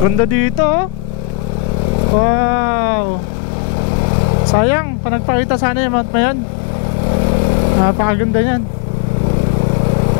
Ganda dito oh. Wow. Sayang, panagpakita sana yung mount na yan. Napakaganda yan.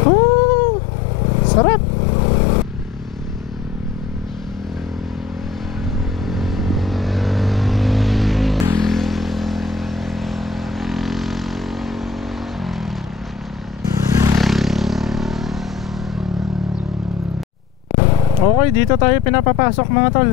Woo! Sarap. Okay, dito tayo pinapapasok mga tol.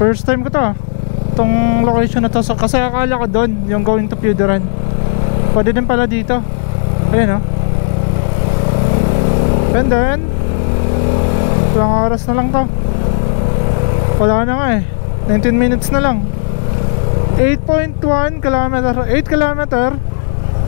First time ko to itong location na to. So, kasi akala ko doon yung going to Puderan. Pwede din pala dito. Ayan o. And then ilang oras na lang to. Wala na nga eh, 19 minutes na lang. 8.1 kilometer, 8 kilometer.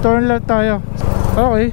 Turn left tayo. Okay.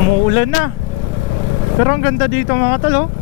Umuulan na. Pero ang ganda dito mga tol oh.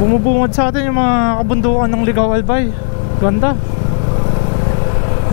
Bumubungad sa atin yung mga kabundukan ng Ligao Albay. Ganda.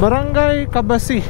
Barangay Kabasi.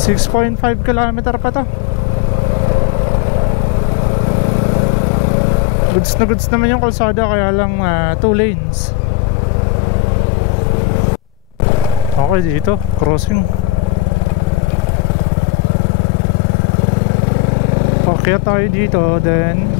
6.5 km pa to. Goods na goods naman yung kalsada, kaya lang 2 lanes. Okay, dito crossing. Pakyat tayo dito, then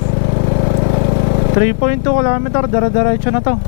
3.2 km, dara-diretso na to.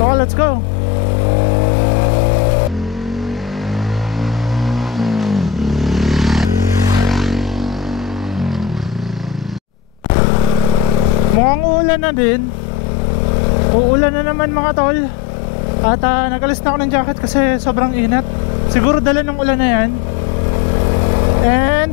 So let's go. Mukhang uulan na din. Uulan na naman mga tol. At nag-alis na ako ng jacket kasi sobrang init. Siguro dala ng ulan na yan. And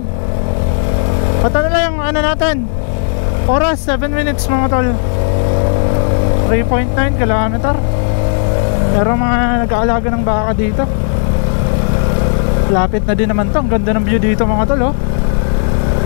at ano lang yung ano natin, oras 7 minutes mga tol. 3.9 km. Pero mga nag-aalaga ng baka dito. Lapit na din naman to. Ang ganda ng view dito mga tol oh.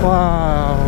Wow.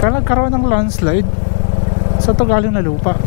Nagkaroon ng landslide sa to galing na lupa.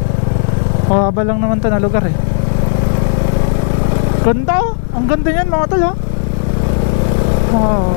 Mababa lang naman to na lugar eh. Ganda oh. Ang ganda yan mga tol oh. Wow.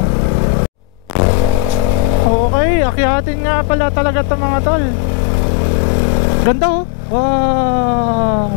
Okay, akyatin nga pala talaga to mga tol. Ganda oh. Wow.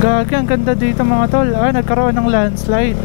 Gagi, ang ganda dito mga tol. Nagkaroon ng landslide.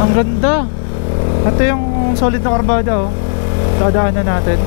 Ang ganda. Ito yung solid na karbada oh. Dadaanan natin.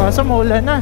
Kaso maulan na.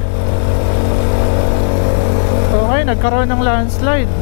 Okay, nagkaroon ng landslide.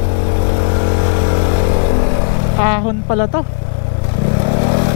Ahon pala to.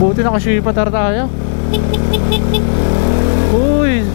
Buti nakashipatar tayo. Uy,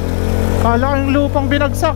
kala yung lupang binagsak.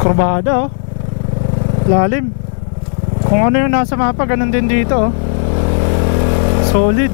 Kurbada oh. Lalim. Kung ano yung nasa mapa, ganun din dito oh. Solid.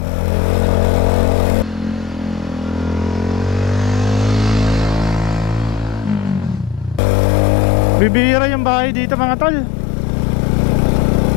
Bibihira yung bahay dito mga tol.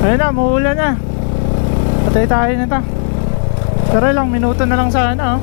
Ayun na, muulan na. Patay tayo na to. Pero lang, minuto na lang sana oh.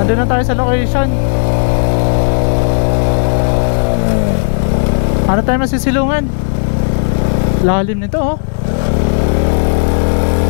Andun na tayo sa location. Ano tayo masisilungan? Lalim nito oh.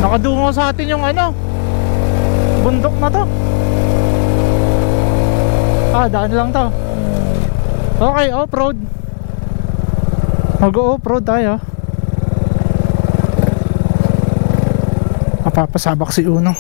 Nakadungo sa atin yung ano, bundok na to. Daan lang to. Okay, off-road. Mag-off-road tayo. Mapapasabak si Uno.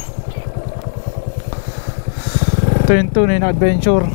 Ito yung tunay na adventure.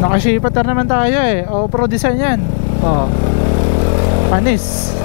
Nakashipatar naman tayo eh. Off-road design yan. Panis.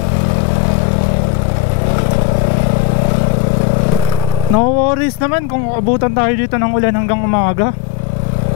No worries naman kung abutan tayo dito ng ulan hanggang umaga.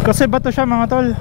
Kasi bato siya mga tol.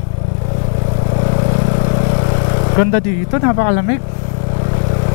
Ganda dito, napakalamig.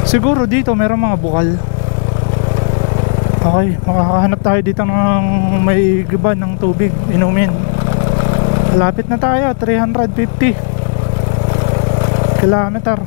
Siguro dito mayroong mga bukal. Okay, makakahanap tayo dito ng may giban ng tubig inumin. Malapit na tayo, 350 kilometer.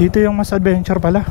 Dito yung mas adventure pala.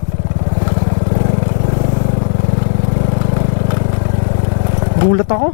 Gulat ako.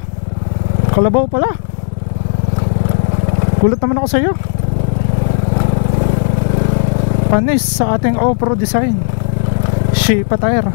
Kalabaw pala. Gulat naman ako sa iyo. Panis sa ating off-road design. Shepa tire.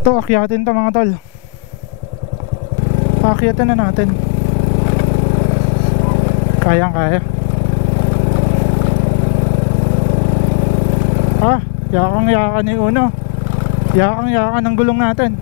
Ito, akyatin to mga tol. Akyatin na natin. Kayang kaya. Yakang yakan ni Uno. Yakang yakan ng gulong natin.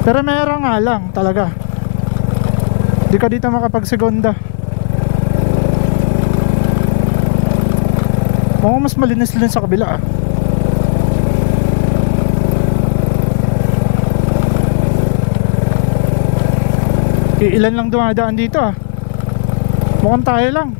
Pero meron nga lang talaga. Di ka dito makapagsegonda. Oo, mas malinis din sa kabila. Ilan lang dumadaan dito mukhang tayo lang.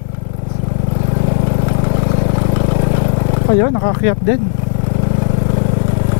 Ayun, nakakiyat din.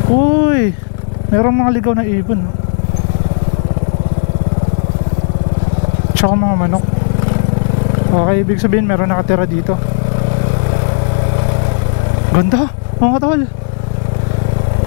Uy, merong mga ligaw na ibon. Tsaka mga manok. Okay, ibig sabihin meron nakatira dito. Ganda, mga tol.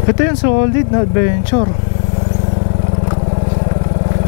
Ito yung solid na adventure.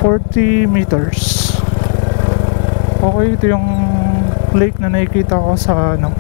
40 meters. Okay, ito yung lake na nakikita ko sa ano.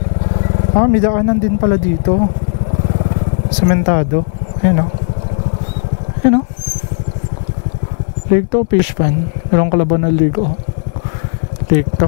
May daanan din pala dito. Sementado. Ayan o. Ayan o. Lake to, fish pan. Merong kalabaw na lake o. Lake to.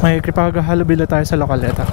May kipaghalubila tayo sa lokaleta.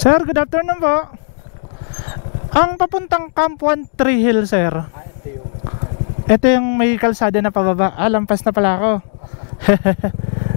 Sir, good afternoon po. Ang papuntang Camp 1 Tree Hill, sir. Ito yung may kalsada na pababa. Lampas na pala ako.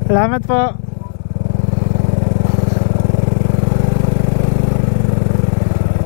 Salamat po.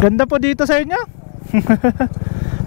Ganda po dito sa inyo.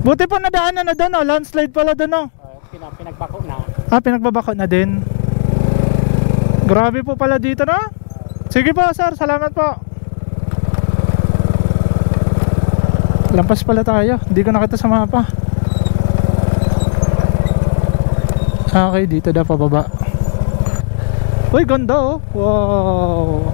Buti po nadaanan na doon, landslide pala doon. Pinagbako na. Pinagbabako na din. Grabe po pala dito, no? Sige po, sir. Salamat po. Lampas pala tayo. Hindi ko nakita sa mapa. Okay, dito daw pababa. Uy, ganda oh. Wow.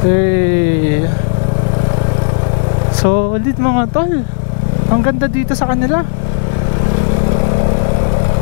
Hey. Solid mga tol. Ang ganda dito sa kanila.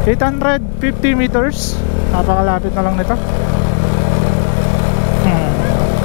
850 meters. Napakalapit na lang nito.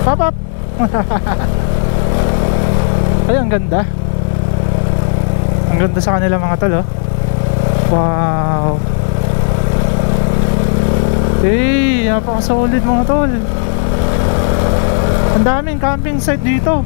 Pop up. Ay, ang ganda. Ang ganda sa kanila mga tol oh. Wow. Hey, napaka-solid mga tol. Ang daming camping site dito.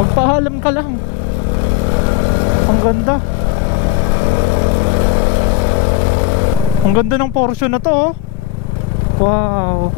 Magpahalam ka lang. Ang ganda. Ang ganda ng portion na to oh. Wow.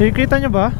Nakikita nyo ba?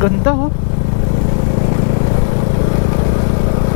Ganda oh.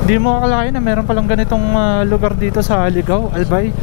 Di mo akalain na meron palang ganitong lugar dito sa Ligaw, Albay.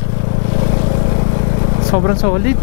Sobrang solid.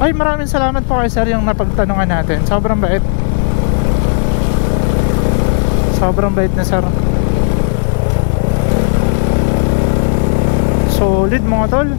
Ay, maraming salamat po kay sir yung napagtanungan natin. Sobrang bait. Sobrang bait na sir. Solid mga tol.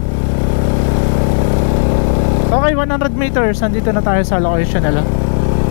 Okay, 100 meters. Nandito na tayo sa location nila.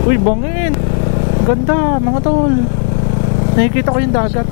Uy, bangin. Ganda mga tol. Nakikita ko yung dagat.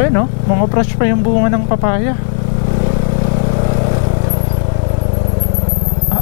Ayun no, mga fresh pa yung bunga ng papaya.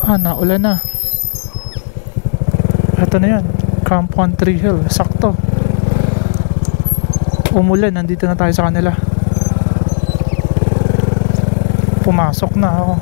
Naulan na. Ito na yan, Camp 1 Tree Hill. Sakto. Umulan, nandito na tayo sa kanila. Pumasok na ako.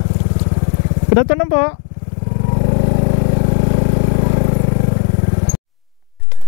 Good afternoon po.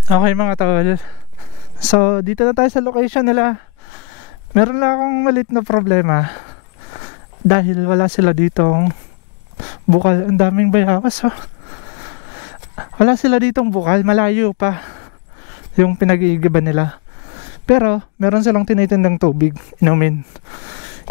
Okay mga tol. So dito na tayo sa location nila. Meron lang akong malit na problema. Dahil wala sila ditong bukal. Ang daming bayawas oh. Wala sila ditong bukal. Malayo pa yung pinag-iigiban nila. Pero meron silang tinitindang tubig inumin.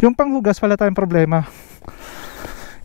Yung panghugas wala tayong problema.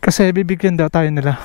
Kasi bibigyan daw tayo nila.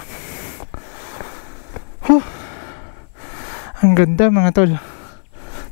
Ang ganda mga tol.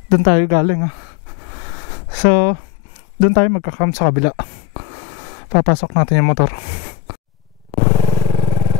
Doon tayo galing oh. So Doon tayo magka-camp sa kabila. Papasok natin yung motor.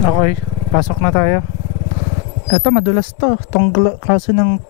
Okay, pasok na tayo. Eto, madulas to. Itong klase ng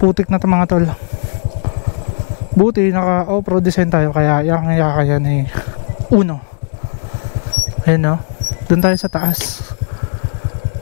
putik na to mga tol. Buti naka off-road design tayo, kaya yan eh uno. Ayun no, doon tayo sa taas.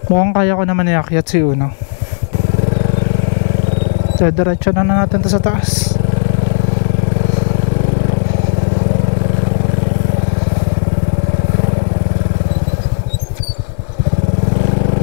Mukhang kaya ko naman iakyat si Uno. So diretso na natin to sa taas.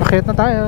Akyat na tayo.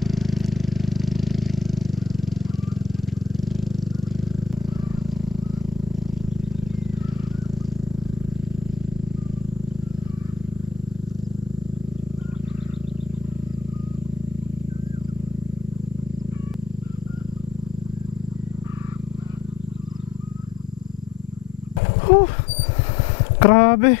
Grabe.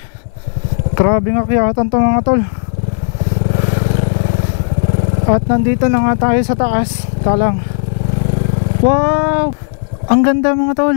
Grabe nga kayatan to mga tol. At nandito na nga tayo sa taas. Talang. Wow! Ang ganda mga tol.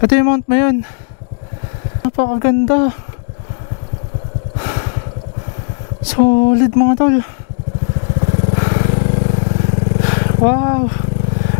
Ito yung Mount Mayon. Napakaganda. Solid mga tol. Wow!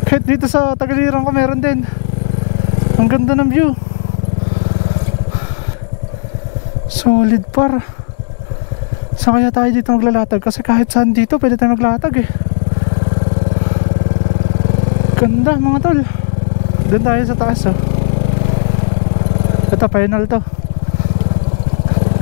Kahit dito sa Tagiliran ko meron din. Ang ganda ng view. Solid par. Saan kaya tayo dito maglalatag? Kasi kahit saan dito pwede tayo maglatag eh. Ganda mga tol. Doon tayo sa taas oh. Ito final to.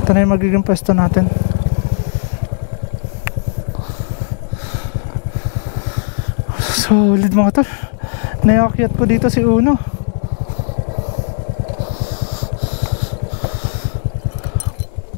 Ito na yung magiging pwesto natin. Solid mga tol. Naiakyat ko dito si Uno.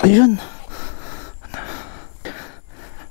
Ayun.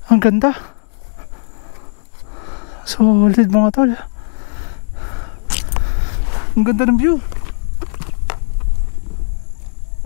Ang ganda. Solid mga tol. Ang ganda ng view.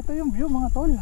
Ito yung view mga tol.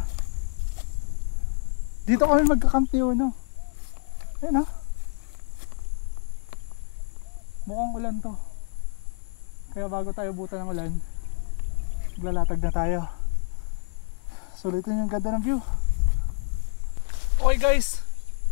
Dito kami magka-camp ni Uno. Ayun oh. Mukhang ulan to. Kaya bago tayo buta ng ulan, maglalatag na tayo. Sulitin yung ganda ng view. Okay guys,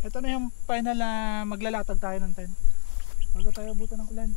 ito na yung final na maglalatag tayo ng tent bago tayo abutan ng ulan.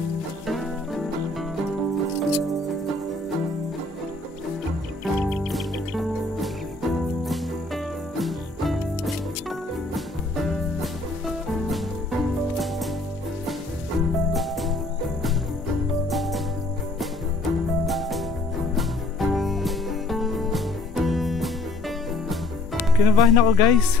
Kinabahan ako guys.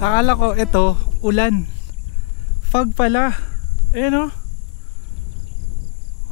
Akala ko ito ulan. Fog pala. Ayan o.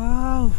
Wow.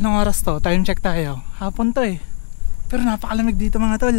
Anong oras to? Time check tayo. Hapon to eh. Pero napakalamig dito mga tol.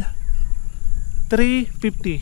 3:50.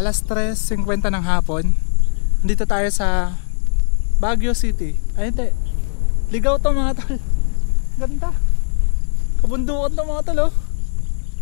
Alas 3:50 ng hapon. Nandito tayo sa Baguio City. Ayun te. Ligaw to mga tol. Ganda. Kabundukan to mga tol oh.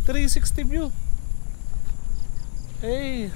360 view. Hey.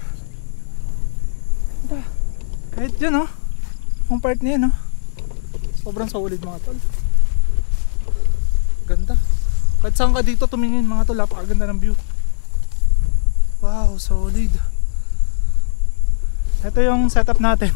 Ganda. Kahit yun oh. Ang part niya no. Sobrang solid mga tol. Ganda. Kahit saan ka dito tumingin mga tol, napakaganda ng view. Wow, solid. Ito yung setup natin.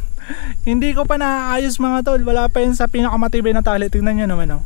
Hindi ko pa naaayos mga tol. Wala pa yun sa pinakamatibay na tali. Tingnan nyo naman oh.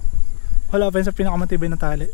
Wala pa yun sa pinakamatibay na tali.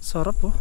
Sarap oh.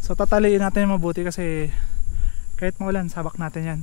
So tataliin natin yung mabuti kasi kahit maulan, sabak natin yan.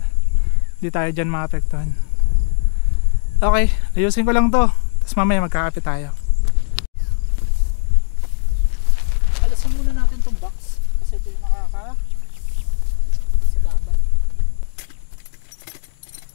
Hindi tayo dyan maapektuhan. Okay, ayusin ko lang to. Tapos mamaya magkakape tayo. Alasin muna natin tong box. Kasi ito yung nakakasagapan.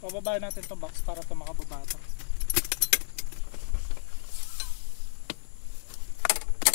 Pababa natin tong box para ito makababa ito.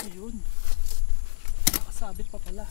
Ayun. Nakasabit pa pala.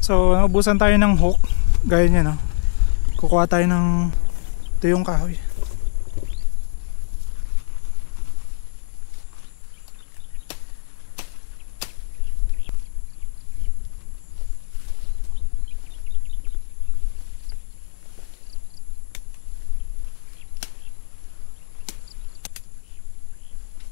So naubusan tayo ng hook. Gaya niya no. Kukuha tayo ng tuyong kahoy.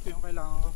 Ito yung kailangan ko.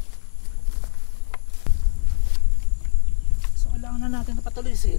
Na natin na patulisin.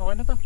Okay na to.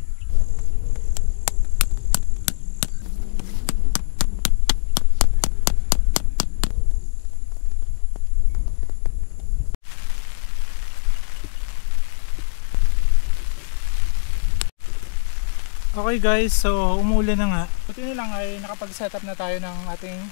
Okay guys, so umulan na nga. Buti na lang ay nakapag-setup na tayo ng ating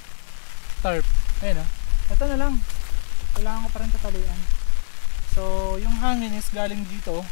tarp. Ayun o. Ito na lang. Kailangan ko pa rin tatalian. So yung hangin is galing dito.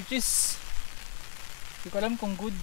Which is hindi ko alam kung good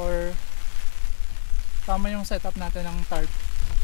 or tama yung setup natin ng tarp.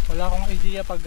Wala akong idea pag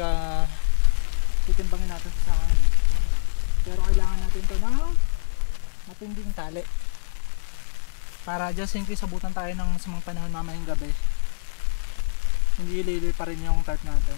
titimbangin natin sa hangin. Pero kailangan natin to ng matinding tali. Para just in case abutan tayo ng masamang panahon mamayang gabi, hindi ililiw pa rin yung tarp natin.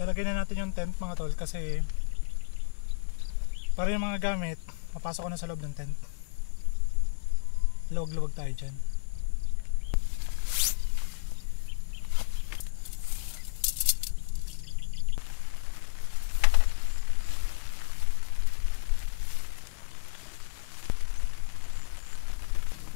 Lalagyan na natin yung tent mga tol kasi para yung mga gamit mapasok ko na sa loob ng tent. Luwag-luwag tayo dyan.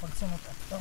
Pagsunod ito.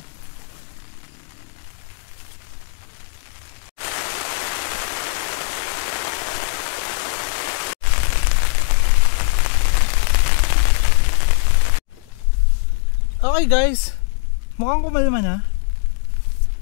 Okay guys, mukhang kumalma na.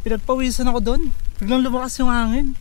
Pinagpawisan ako doon. Biglang lumakas yung hangin.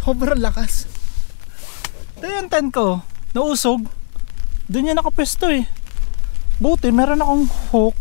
Sobrang lakas. Ito yung tent ko, nausog. Doon yan nakapesto eh. Buti meron akong hook.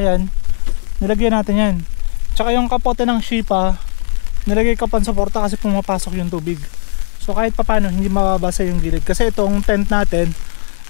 Ayan, nilagyan natin yan. Tsaka yung kapote ng Shipa, nilagay ko pansuporta kasi pumapasok yung tubig. So kahit papano hindi mababasa yung gilid. Kasi itong tent natin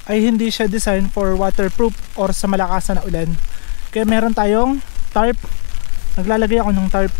ay hindi siya design for waterproof or sa malakasan na ulan. Kaya meron tayong tarp. Naglalagay ako ng tarp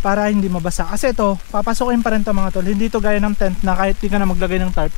para hindi mabasa. Kasi ito, papasokin pa rin ito mga tol. Hindi ito gaya ng tent na kahit di ka na maglagay ng tarp,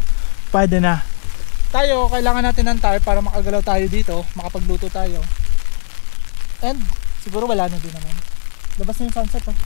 pwede na. Tayo, kailangan natin ng tarp para makagalaw tayo dito, makapagluto tayo. And siguro wala na din naman. Labas na yung sunset oh.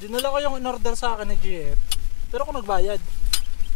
Dinala ko yung in-order sa akin ni GF. Pero ako nagbayad.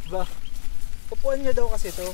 Diba? Upuan niya daw kasi to.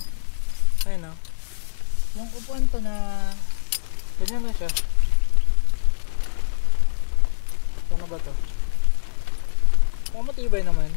Ayun o. Yung upuan to na ganyan na siya. Ano ba to? Matibay naman.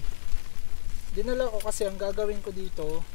Dinala ko kasi ang gagawin ko dito,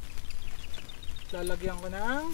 lalagyan ko ng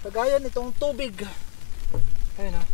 kagaya nitong tubig. Ayun o.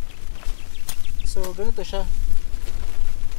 So ganito siya.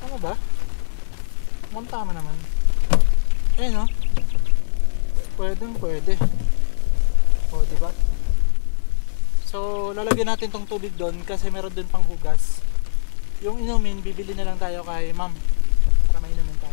Tama ba? Tama naman. Ayun o. Pwedeng pwede. O diba? So lalagyan natin tong tubig doon kasi meron doon pang hugas. Yung inumin bibili na lang tayo kay ma'am para mainumin tayo.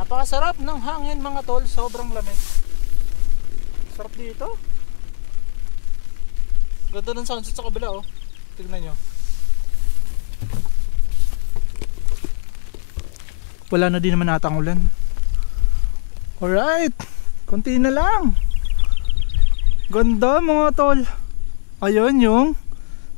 Napakasarap ng hangin mga tol, sobrang lamig. Sarap dito. Ganda ng sunset sa kabila oh. Tignan nyo. Wala na din naman natang ulan. Alright, konti na lang. Ganda mga tol. Ayun yung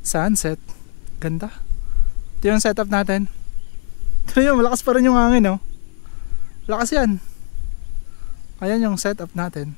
sunset. Ganda. Ito yung setup natin. Ito yun, malakas pa rin yung hangin oh. Lakas yan. Ayan yung setup natin.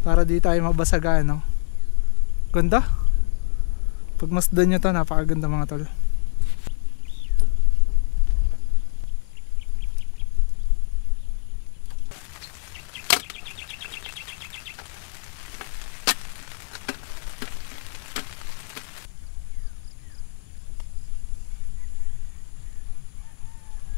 Para di tayo mabasagaan no. Ganda. Pagmasdan nyo to, napakaganda mga tol.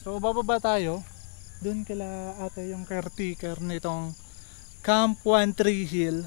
So bababa tayo. Doon kila ate yung caretaker nitong Camp 13 Hill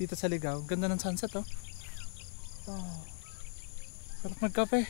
dito sa Ligao. Ganda ng sunset oh. Oh. Sarap magkape.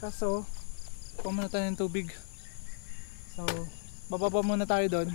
Kaso kuha muna tayo ng tubig. So bababa muna tayo doon.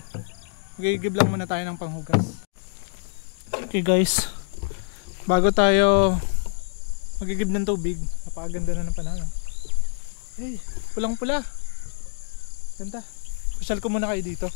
Magigib lang muna tayo ng panghugas. Okay guys, bago tayo magigib ng tubig, napakaganda na ng panahon. Hey, pulang pula. Ganda. Pasyal ko muna kayo dito.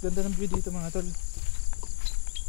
Ganda ng view dito mga tol.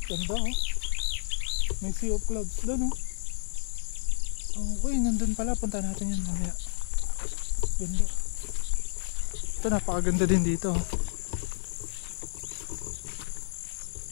Ganda oh. May sea of clouds doon oh. Okay, nandun pala. Punta natin yun mamaya. Ganda. Ito napakaganda din dito oh.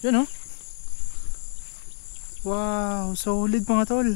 Yan oh. Wow, solid mga tol.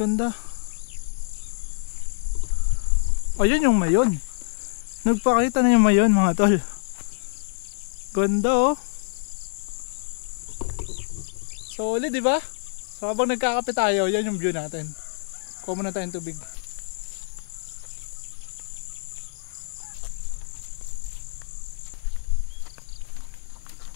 Ganda. Ayun yung mayon. Nagpakita na yung mayon mga tol. Ganda oh. Solid diba? So habang nagkakape tayo, yan yung view natin. Kuha muna tayong tubig.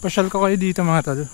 Pasyal ko kayo dito mga tol.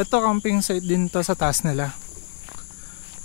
Ito camping site din to sa taas nila.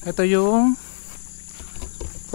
Ito yung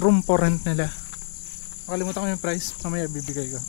room for rent nila. Nakalimutan ko yung price, mamaya bibigay ko.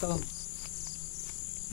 Ito.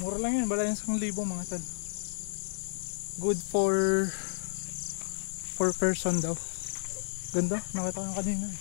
Mura lang yun, bala yung 1,000 mga tol. Good for 4 person daw. Ganda, nakita ko yung kanina eh.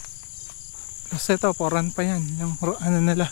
Kasi ito, for rent pa yan. Yung ano nila.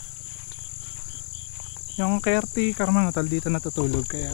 Yung caretaker mga tol dito natutulog, kaya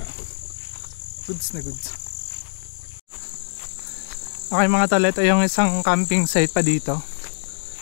goods na goods. Okay mga tol, ito yung isang camping site pa dito.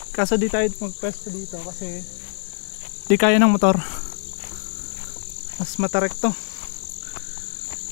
Kaso di tayo magpwesto dito kasi di kaya ng motor. Mas matarek to.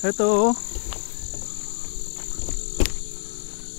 Ito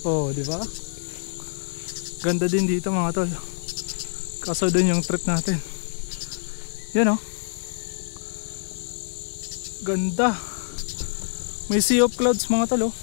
oh, di ba? Ganda din dito mga tol. Kaso dun yung trip natin. Yun oh. Ganda. May sea of clouds mga tol oh.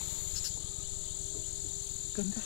Ganda.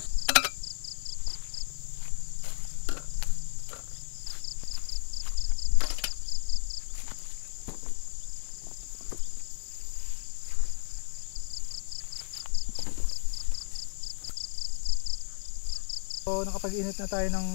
So nakapag-init na tayo ng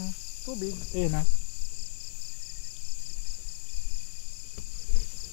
tubig. Ayun na.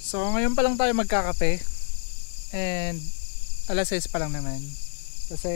So ngayon pa lang tayo magkakape. And alas 6 pa lang naman. Kasi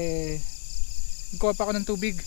nagkuha pa ako ng tubig.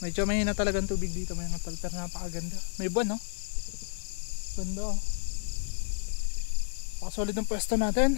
Medyo mahina talagang tubig dito mga tol, pero napakaganda. May buwan no? Ganda oh. Pakasolid ng pwesto natin.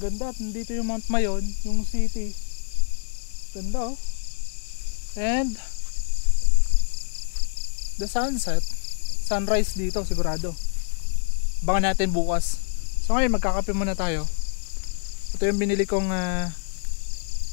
Ganda. At nandito yung Mount Mayon, yung city. Ganda oh. And the sunset, sunrise dito sigurado. Abangan natin bukas. So ngayon magkakape muna tayo. Ito yung binili kong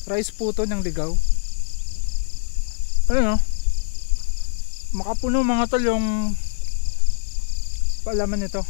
rice puto ng Ligao. Ayun oh. Makapuno mga tol yung palaman nito.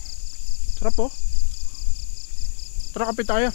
Sarap oh. Tara, kapit tayo.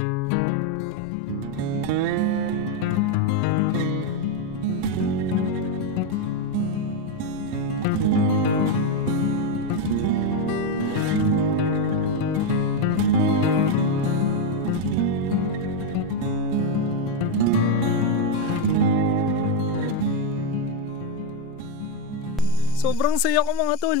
Sobrang saya ko mga tol.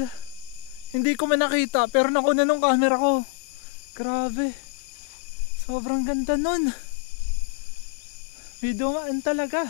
Hindi ko man nakita pero nakuna nung camera ko. Grabe. Sobrang ganda nun. May dumaan talaga.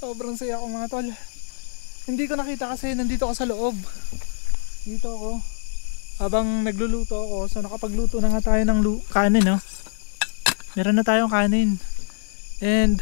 Sobrang saya ko mga tol. Hindi ko nakita kasi nandito ako sa loob. Dito ako. Habang nagluluto ako. So nakapagluto na nga tayo ng kanin, no? Meron na tayong kanin. And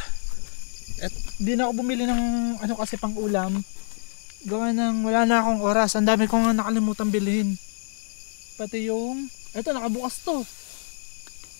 di na ako bumili ng ano kasi pang ulam. Gawa ng wala na akong oras. Ang dami kong nakalimutan bilhin. Pati yung eto, nakabukas to.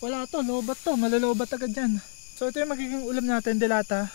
Wala to, lobat to. Malalobat agad yan. So ito yung magiging ulam natin, delata.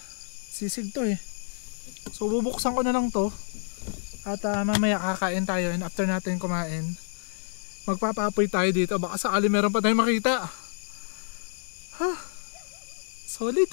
Sisig to eh. So bubuksan ko na lang to. At mamaya kakain tayo. And after natin kumain, magpapaapoy tayo dito. Baka sakali meron pa tayong makita. Solid.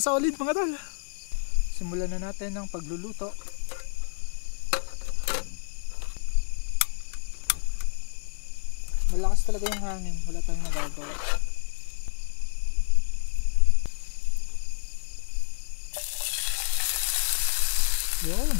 Solid mga tol. Simulan na natin ang pagluluto. Malakas talaga yung hangin. Wala tayong magagawa. Yan.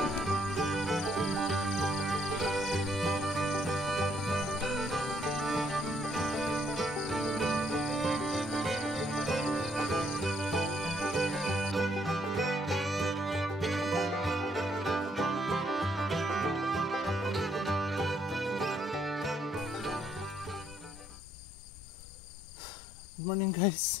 Good morning guys.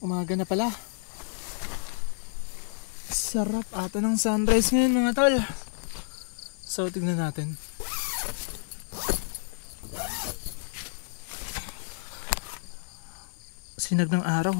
Umaga na pala. Sarap ata ng sunrise ngayon mga tol. So tignan natin. Sinag ng araw.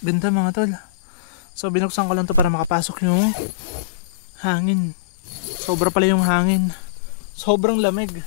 Ganda mga tol. So binuksan ko lang to para makapasok yung hangin. Sobra pala yung hangin. Sobrang lamig.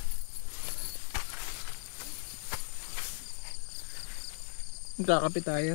Magkakape tayo.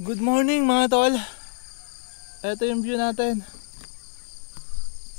Good morning mga tol. Ito yung view natin.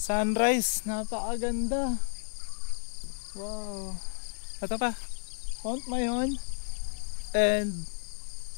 Sunrise. Napakaganda. Wow. Ito pa. Mount Mayon. And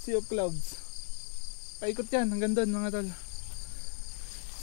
Sea of Clouds. Paikot yan. Hanggang doon mga tol.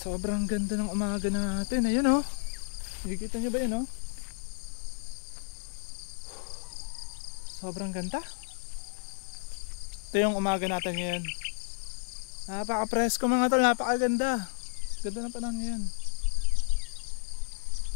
Sobrang ganda ng umaga natin. Ayun oh. Nakikita nyo ba yun oh? Sobrang ganda. Ito yung umaga natin ngayon. Napaka-presko mga tol, napakaganda. Ganda ng panahon ngayon.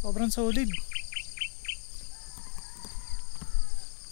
Sobrang solid.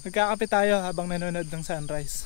Nagkakape tayo habang nanonood ng sunrise.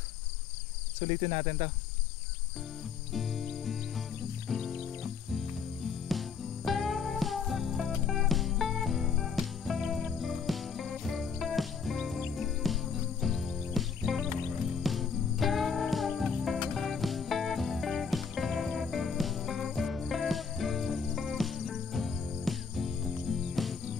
Sulitin natin to.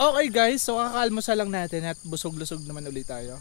Okay guys, so kakaalmusal lang natin at busog-lusog naman ulit tayo.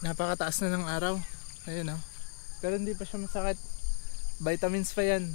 Napakataas na ng araw. Ayun oh. Pero hindi pa siya masakit. Vitamins pa yan.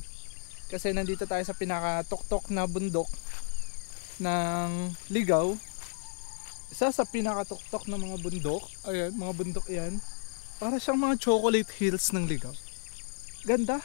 Kasi nandito tayo sa pinakatuktok na bundok ng Ligaw. Isa sa pinakatuktok ng mga bundok. Ayan, mga bundok yan. Para siyang mga chocolate hills ng Ligaw. Ganda.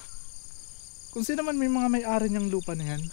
Kung sino man may mga may-ari niyang lupa na yan,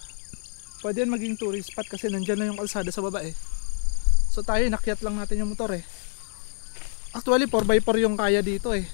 pwede yan maging tourist spot kasi nandyan na yung kalsada sa baba eh. So tayo nakyat lang natin yung motor eh. Actually 4x4 yung kaya dito eh.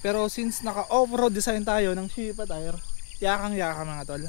Pero since naka off-road design tayo ng Shifa tire, yakang yaka mga tol.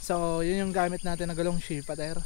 So yun yung gamit natin na galong Shifa tire.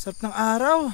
Sarap ng araw.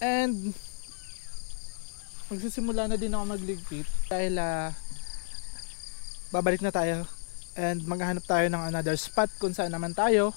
And magsisimula na din ako magligpit dahil babalik na tayo and maghahanap tayo ng another spot kung saan naman tayo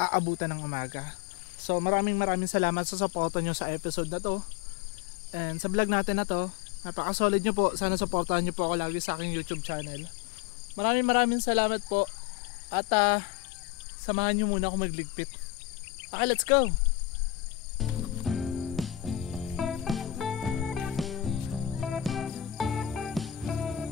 aabutan ng umaga. So maraming salamat sa suporta nyo sa episode na to. And sa vlog natin na to, napaka-solid nyo po. Sana supportahan nyo po ako lagi sa aking YouTube channel. Maraming salamat po. At samahan nyo muna ako magligpit. Okay, let's go!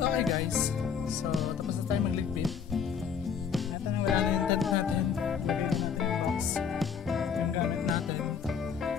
Okay guys, so tapos na tayo magligpit. Ito na, wala na yung tent natin. Lagay na natin yung box, yung gamit natin.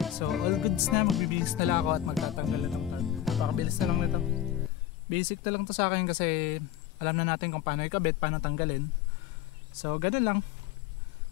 So all goods na, magbibihis na lang ako at magtatanggal na ng tent. Napakabilis na lang nito. Basic na lang to sa akin kasi alam na natin kung paano ikabit, paano tanggalin. So ganun lang.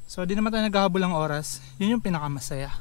So di naman tayo naghahabol ng oras. Yun yung pinakamasaya.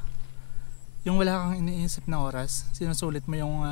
Yung wala kang iniisip na oras, sinusulit mo yung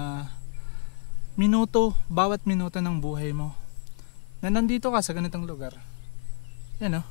minuto, bawat minuto ng buhay mo na nandito ka sa ganitong lugar. Yan o.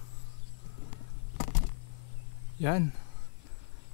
Yan.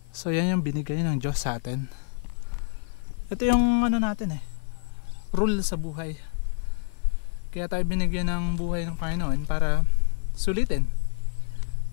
So yan yung binigay ng Diyos sa atin. Ito yung ano natin eh, rule sa buhay. Kaya tayo binigyan ng buhay ng Panginoon para sulitin,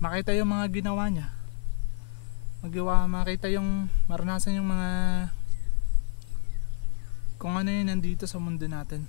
makita yung mga ginawa niya, makita yung maranasan yung mga kung ano yun nandito sa mundo natin.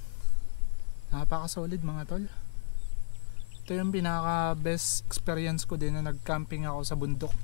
Napaka-solid mga tol. Ito yung pinaka best experience ko din na nag-camping ako sa bundok.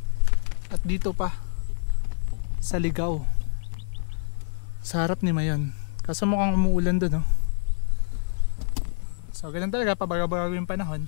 At dito pa sa Ligaw. Sa harap ni Mayon. Kaso mukhang umuulan doon, oh. So ganun talaga, pabago-bago yung panahon.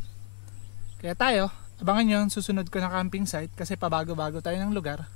Kaya tayo, abangan nyo susunod ko na camping site kasi pabago-bago tayo ng lugar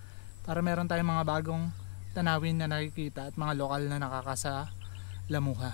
para meron tayong mga bagong tanawin na nakikita at mga lokal na nakakasalamuha.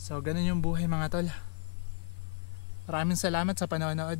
So ganun yung buhay mga tol. Maraming salamat sa panonood.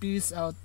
Peace out.